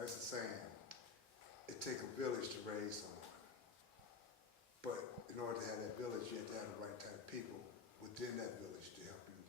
it's a saying, it takes a village to raise someone. But in order to have that village, you have to have the right type of people within that village to help you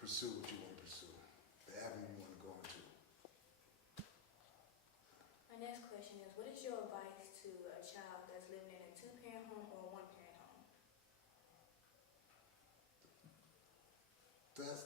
pursue what you want to pursue, the avenue you want to go into. My next question is, what is your advice to a child that's living in a two-parent home or a one-parent home? That's,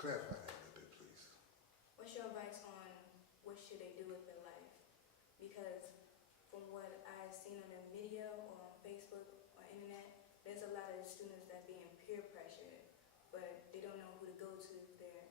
clarify that a little bit, please. What's your advice on what should they do with their life? Because from what I've seen on the video or on Facebook or internet, there's a lot of students that being peer pressured, but they don't know who to go to if they're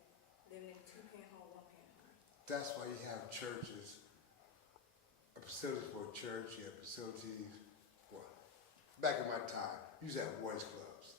living in a two-parent home or one-parent home. That's why you have churches, a facility for a church, you have facilities, well, back in my time, you used to have boys clubs,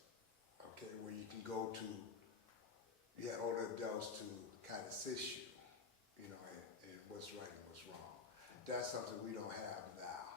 okay, where you can go to, you had older adults to kind of assist you, you know, in what's right and what's wrong. That's something we don't have now.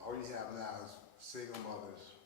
All you have now is single mothers.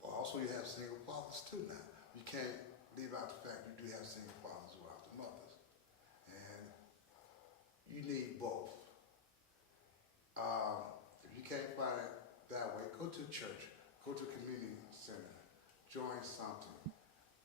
Well, also you have single fathers too now. You can't leave out the fact you do have single fathers without the mothers. And you need both. If you can't find it that way, go to a church, go to a community center, join something.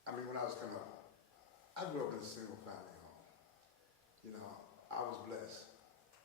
I mean, when I was coming up, I grew up in a single family home. You know, I was blessed.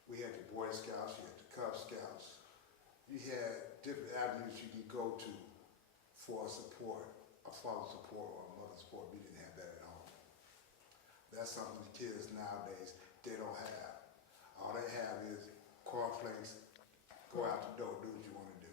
We had the Boy Scouts, you had the Cub Scouts. You had different avenues you can go to for support, a father support or a mother support. We didn't have that at home. That's something the kids nowadays, they don't have. All they have is cornflakes, go out the door, do what you want to do.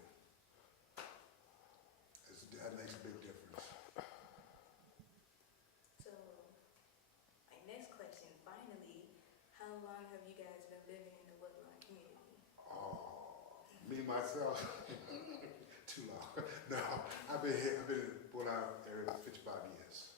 That makes a big difference. So, my next question, finally, how long have you guys been living in the Woodlawn community? Oh, me, myself, too long. No, I've been here, I've been in the Woodlawn area 55 years.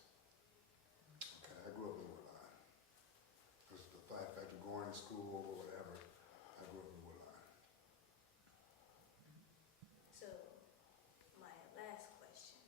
Okay, I grew up in Woodlawn. Because the fact of going to school or whatever, I grew up in Woodlawn. So, my last question,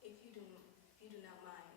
if you do not mind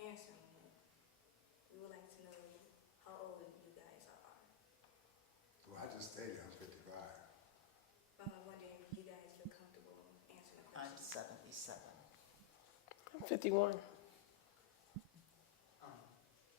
answering it, we would like to know how old you guys are. Well, I just stated I'm 55. I'm wondering if you guys feel comfortable answering the I'm question. 77. I'm 51.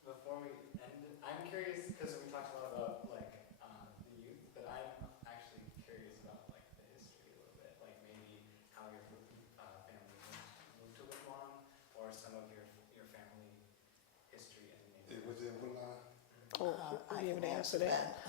Before we end, I'm curious because we talked a lot about like the youth, but I'm actually curious about like the history a little bit, like maybe how your family moved to Woodlawn, or some of your family history in the It neighborhood. was in Woodlawn? Oh, I be able to can answer that.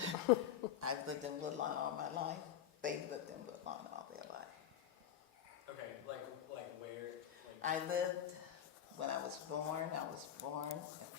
I've lived in Woodlawn all my life. They've lived in Woodlawn all their life. Okay, like where, like. I lived, when I was born and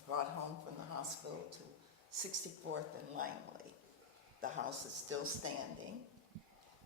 brought home from the hospital to 64th and Langley. The house is still standing.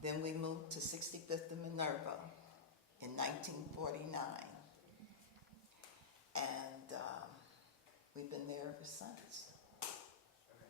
Then we moved to 65th and Minerva in 1949. And we've been there ever since. Okay.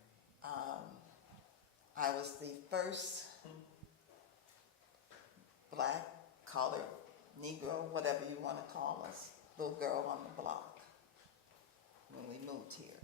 I was the first black, colored, Negro, whatever you want to call us, little girl on the block when we moved here.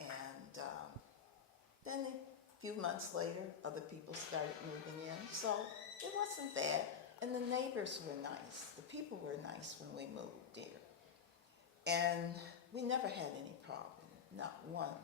And then a few months later, other people started moving in, so it wasn't bad. And the neighbors were nice. The people were nice when we moved here. And we never had any problem, not one.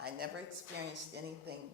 I never experienced anything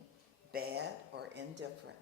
bad or indifferent.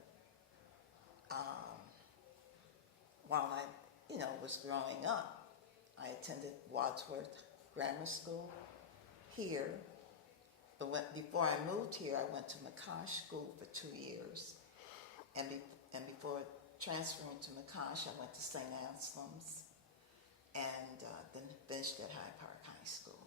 While I, was growing up, I attended Wadsworth Grammar School here. But before I moved here, I went to McCosh School for 2 years. And before transferring to McCosh, I went to St. Anselm's and then finished at Hyde Park High School.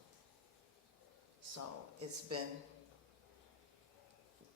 So it's been,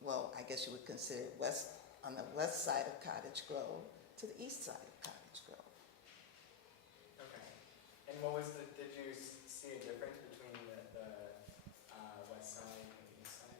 well, I guess you would consider it on the west side of Cottage Grove to the east side of Cottage Grove. Okay. And what was did you see a difference between the west side and the east side?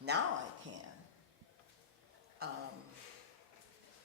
Now I can.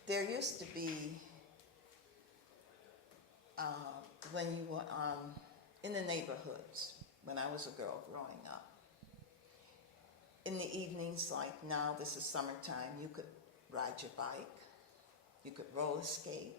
There used to be when you were in the neighborhoods, when I was a girl growing up. In the evenings, like now, this is summertime, you could ride your bike, you could roller skate,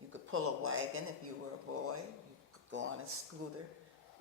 you could pull a wagon if you were a boy, you could go on a scooter.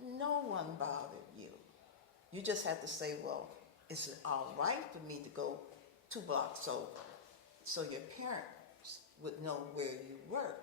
No one bothered you. You just had to say, well, is it all right for me to go 2 blocks over? So your parents would know where you were.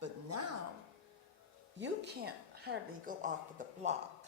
But now, you can't hardly go off of the block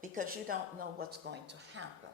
because you don't know what's going to happen.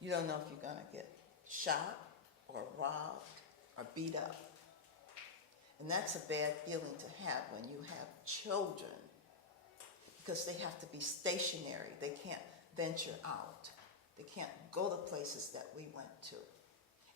You don't know if you're going to get shot or robbed or beat up. And that's a bad feeling to have when you have children, because they have to be stationary. They can't venture out. They can't go to places that we went to.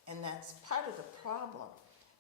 And that's part of the problem,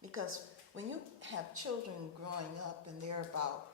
because when you have children growing up and they're about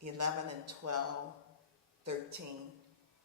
11 and 12, 13,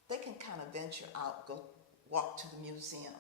they can kind of venture out, go walk to the museum,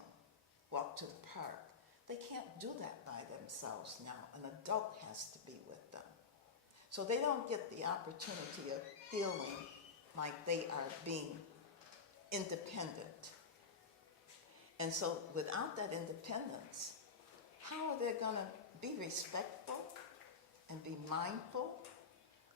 walk to the park. They can't do that by themselves now. An adult has to be with them. So they don't get the opportunity of feeling like they are being independent. And so without that independence, how are they going to be respectful and be mindful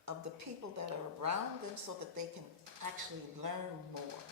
of the people that are around them so that they can actually learn more?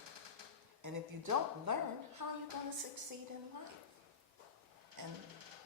And if you don't learn, how are you going to succeed in life? And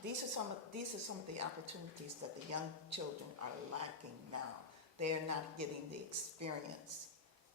these are some of the opportunities that the young children are lacking now. They are not getting the experience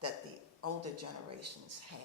that the older generations had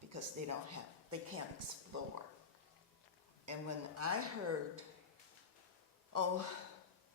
because they can't explore. And when I heard, a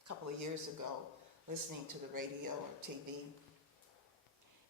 couple of years ago, listening to the radio or TV,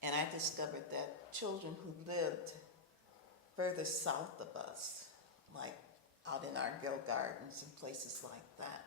and I discovered that children who lived further south of us, like out in our Gill Gardens and places like that,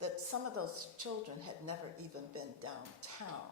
that some of those children had never even been downtown.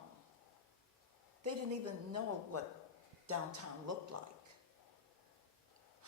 They didn't even know what downtown looked like.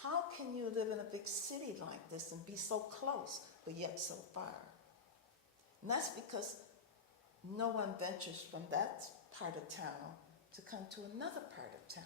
How can you live in a big city like this and be so close, but yet so far? And that's because no one ventures from that part of town to come to another part of town.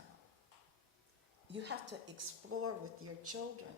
You have to explore with your children.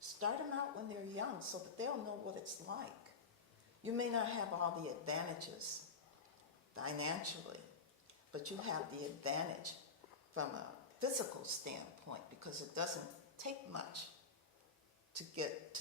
Start them out when they're young so that they'll know what it's like. You may not have all the advantages financially, but you have the advantage from a physical standpoint because it doesn't take much to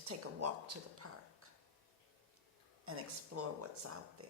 take a walk to the park and explore what's out there.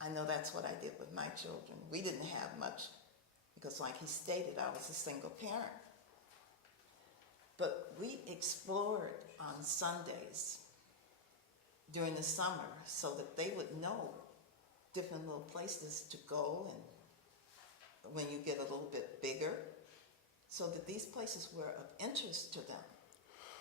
I know that's what I did with my children. We didn't have much because, like he stated, I was a single parent. But we explored on Sundays during the summer so that they would know different little places to go, and when you get a little bit bigger, so that these places were of interest to them.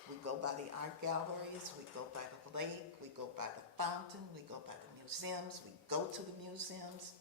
We go by the art galleries, we go by the lake, we go by the fountain, we go by the museums, we go to the museums.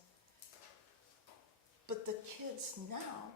But the kids now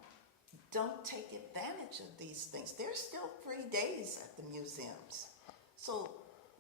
don't take advantage of these things. There's still free days at the museums. So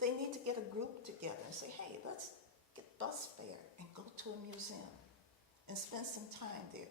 they need to get a group together and say, hey, let's get bus fare and go to a museum and spend some time there.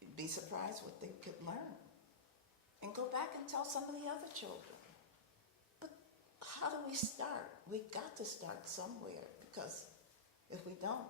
You'd be surprised what they could learn. And go back and tell some of the other children. But how do we start? We've got to start somewhere, because if we don't,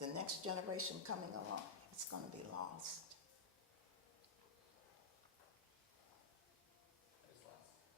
the next generation coming along, it's going to be lost.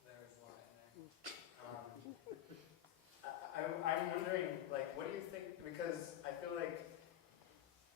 There's a lot in there. I'm wondering, like, what do you think? Because I feel like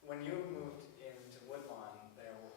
when you moved into Woodlawn, there was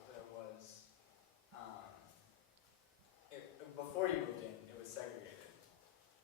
before you moved in, it was segregated.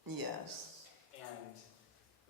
Yes. And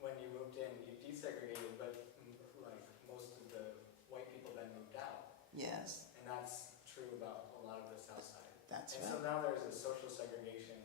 when you moved in, you desegregated, but like most of the white people then moved out. Yes. And that's true about a lot of the South Side. That's and right. so now there's a social segregation,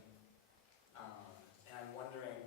and I'm wondering,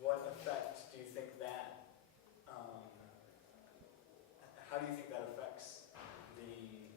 what effect do you think that, how do you think that affects the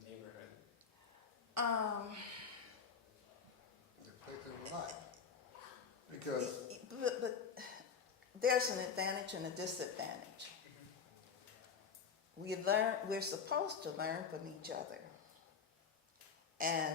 neighborhood? It affects them a lot. Because But there there's an advantage and a disadvantage. We're supposed to learn from each other. And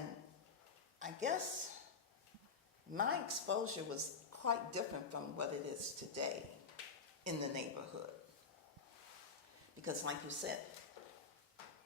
I guess my exposure was quite different from what it is today in the neighborhood. Because like you said,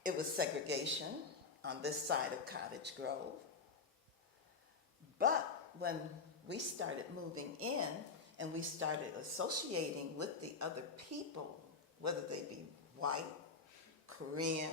it was segregation on this side of Cottage Grove. But when we started moving in and we started associating with the other people, whether they be white, Korean,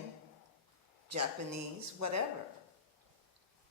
Japanese, whatever,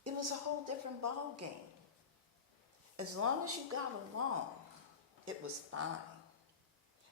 it was a whole different ball game. As long as you got along, it was fine.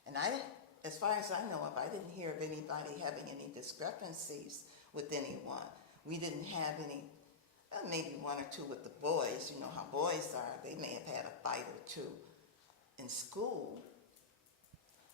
And as far as I know of, I didn't hear of anybody having any discrepancies with anyone. We didn't have any, maybe one or two with the boys. You know how boys are. They may have had a fight or two in school.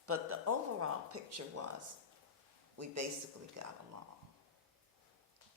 But the overall picture was we basically got along.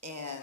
And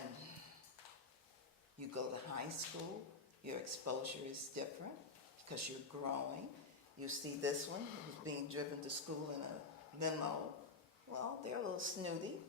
you go to high school, your exposure is different because you're growing. You see this one who's being driven to school in a limo. Well, they're a little snooty.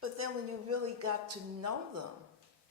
But then when you really got to know them,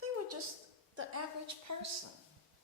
they were just the average person.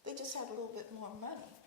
They just had a little bit more money.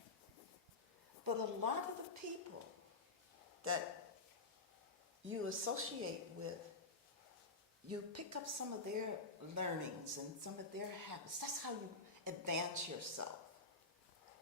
But a lot of the people that you associate with, you pick up some of their learnings and some of their habits. That's how you advance yourself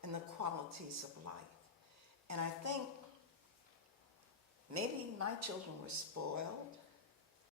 in the qualities of life. And I think maybe my children were spoiled